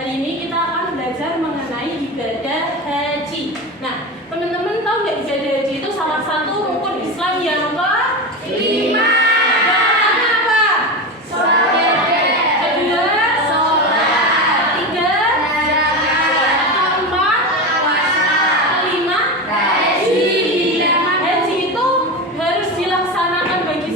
Hari ini kita akan belajar mengenai ibadah haji. Nah, teman-teman tahu nggak ibadah haji itu salah satu rukun Islam yang ke-5.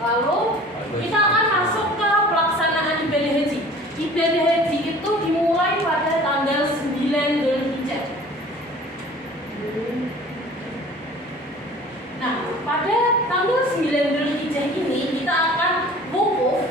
Lalu kita akan masuk ke pelaksanaan ibadah haji. Ibadah haji itu dimulai pada tanggal 9 Dzulhijjah. Nah, pada tanggal 9 Dzulhijjah ini kita akan wukuf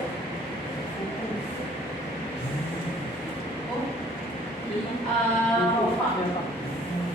di Arafah.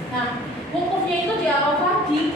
Nah, wukufnya itu di Arafah di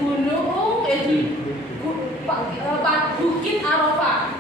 Bukit Arafah.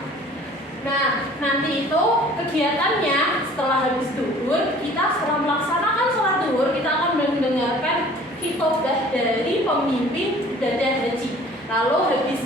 Nah, nanti itu kegiatannya setelah habis duhur, kita setelah melaksanakan sholat duhur, kita akan mendengarkan khitbah dari pemimpin ibadah haji. Lalu habis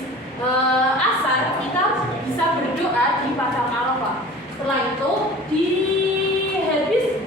asar kita bisa berdoa di padang Arafah. Setelah itu di habis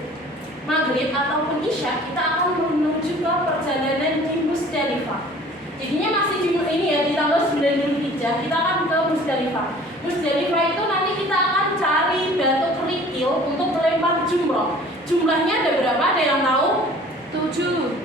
maghrib ataupun isya kita akan menuju ke perjalanan di Musdalifah. Jadinya masih ini ya, di tanggal 9 Dzulhijjah kita akan ke Musdalifah. Musdalifah itu nanti kita akan cari batu kerikil untuk melempar jumroh. Jumlahnya ada berapa? Ada yang tahu? 7.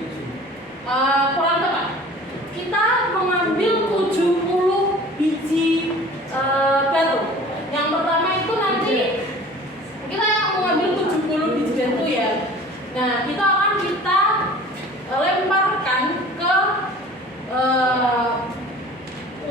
Kurang tepat. Kita mengambil 70 biji batu. Yang pertama itu nanti kita mengambil 70 biji batu ya. Nah, kita akan lemparkan ke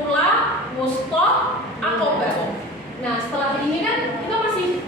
Ula, Wusta, Aqobah. Nah, setelah ini kan kita masih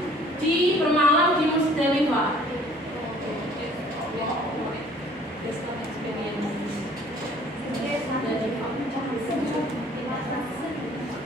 bermalam di Musdalifah.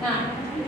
Nah,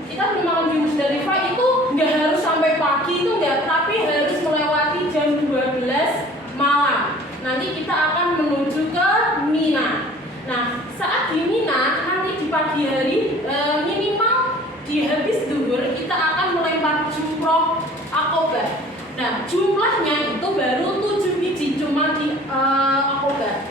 kita bermalam di Musdalifah itu nggak harus sampai pagi, itu nggak, tapi harus melewati jam 12 malam. Nanti kita akan menuju ke Mina. Nah, saat di Mina nanti di pagi hari minimal di habis duhur kita akan melempar jumroh Aqobah. Nah, jumlahnya itu baru 7 biji cuma di Aqobah.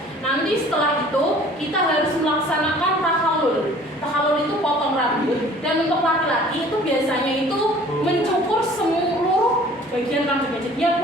Nanti setelah itu kita harus melaksanakan tahallul. Tahallul itu potong rambut, dan untuk laki-laki itu biasanya itu mencukur seluruh bagian rambutnya. Jadi ya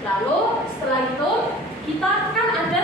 lalu setelah itu kita kan ada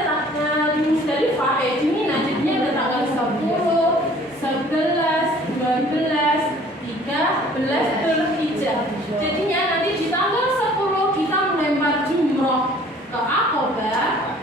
di Musdalifah, di Mina, jadinya ada tanggal 10, 11, 12, 13 Dzulhijjah. Jadinya nanti di tanggal 10 kita melempar jumroh ke Aqobah.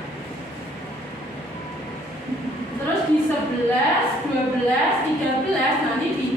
Terus di 11, 12, 13 nanti di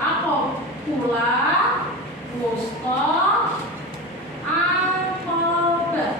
Aqobah, Ula, Wusta, Aqobah.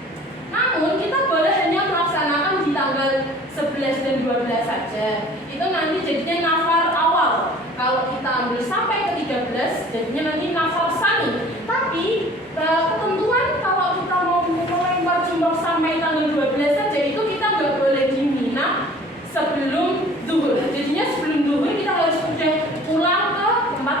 Namun kita boleh hanya melaksanakan di tanggal 11 dan 12 saja. Itu nanti jadinya nafar awal. Kalau kita ambil sampai ke 13, jadinya nanti nafar sani. Tapi ketentuan kalau kita mau melempar jumroh sampai tanggal 12 saja, itu kita nggak boleh di Mina sebelum duhur. Jadinya sebelum duhur kita harus sudah pulang ke tempat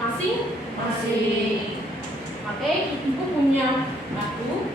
masing-masing. Oke, ibu punya batu.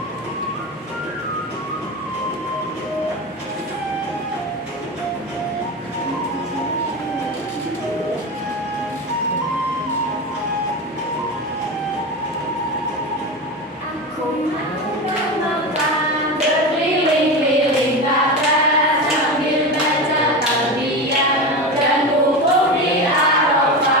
Sambil baca talbiyah dan wukuf di Arafah.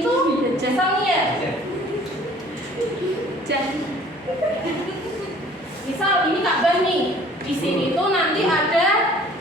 itu Samia. Misal ini Ka'bah nih. Di sini tuh nanti ada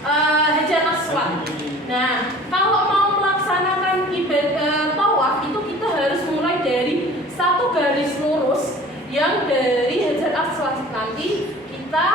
Hajar Aswad. Nah, kalau mau melaksanakan ibadah tawaf itu kita harus mulai dari satu garis lurus yang dari Hajar Aswad. Nanti kita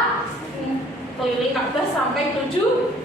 keliling Ka'bah sampai 7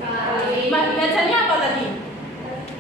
kali. Bacanya apa tadi?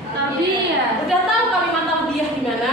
Talbiyah. Udah tahu kalimat talbiyah gimana?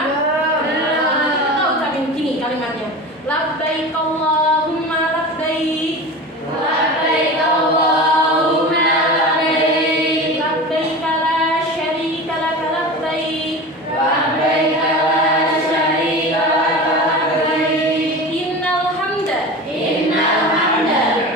Kita tahu ucapin gini kalimatnya. Labbaik Allahumma labbaik. Labbaik Allahumma labbaik. Labbaik la syarika lak labbaik. Labbaik la syarika lak labbaik. Innal hamda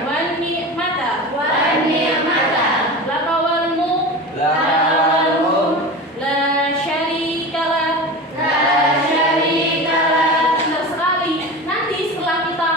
wan ni'mata laka wal mulk la syarika lak. Benar sekali. Nanti setelah kita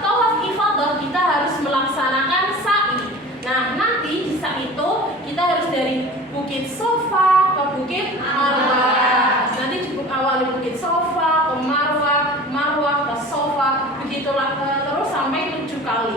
tawaf ifadah, kita harus melaksanakan sa'i. Nah, nanti di sa'i itu kita harus dari Bukit Sofa ke Bukit Marwah. Nanti awal di Bukit Sofa ke Marwah, Marwah ke Sofa, begitulah terus sampai 7 kali.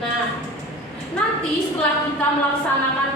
Nah, nanti setelah kita melaksanakan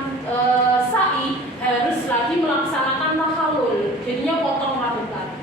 sa'i, harus lagi melaksanakan tahalul. Jadinya potong rambut lagi.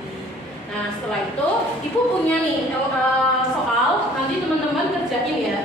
Nah, setelah itu ibu punya nih soal, nanti teman-teman kerjain ya.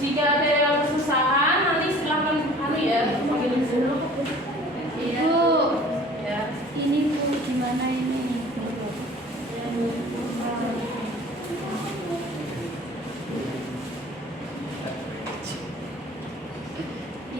Jika ada yang kesusahan, nanti silahkan ya, panggil dulu. Ibu, Ya. ini Bu, gimana ini?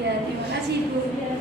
Ya, terima kasih Bu. Ya.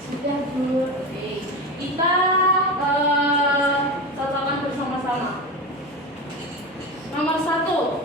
Sudah Bu. Oke. Kita cocokkan bersama-sama. Nomor 1,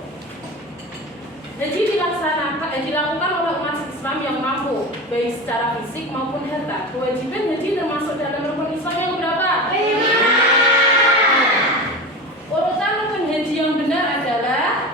haji dilakukan oleh umat Islam yang mampu, baik secara fisik maupun harta. Kewajiban haji termasuk dalam rukun Islam yang berapa? 5. Urutan rukun haji yang benar adalah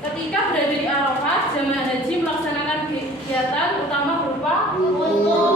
ketika berada di Arafat, jemaah haji melaksanakan kegiatan utama berupa wudu.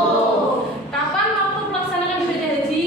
Kapan waktu melaksanakan ibadah haji?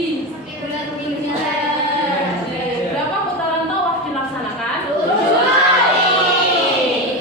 Berapa putaran tawaf dilaksanakan? 7 kali.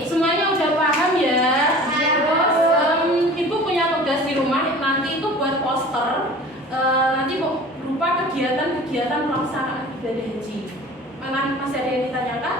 Semuanya udah paham ya? Terus ibu punya tugas di rumah, nanti itu buat poster. Nanti berupa kegiatan-kegiatan pelaksanaan ibadah haji. Masih ada yang ditanyakan?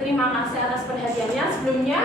Terima kasih atas perhatiannya. Sebelumnya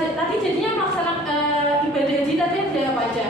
tadi jadinya melaksanakan ibadah haji tadi ada apa aja?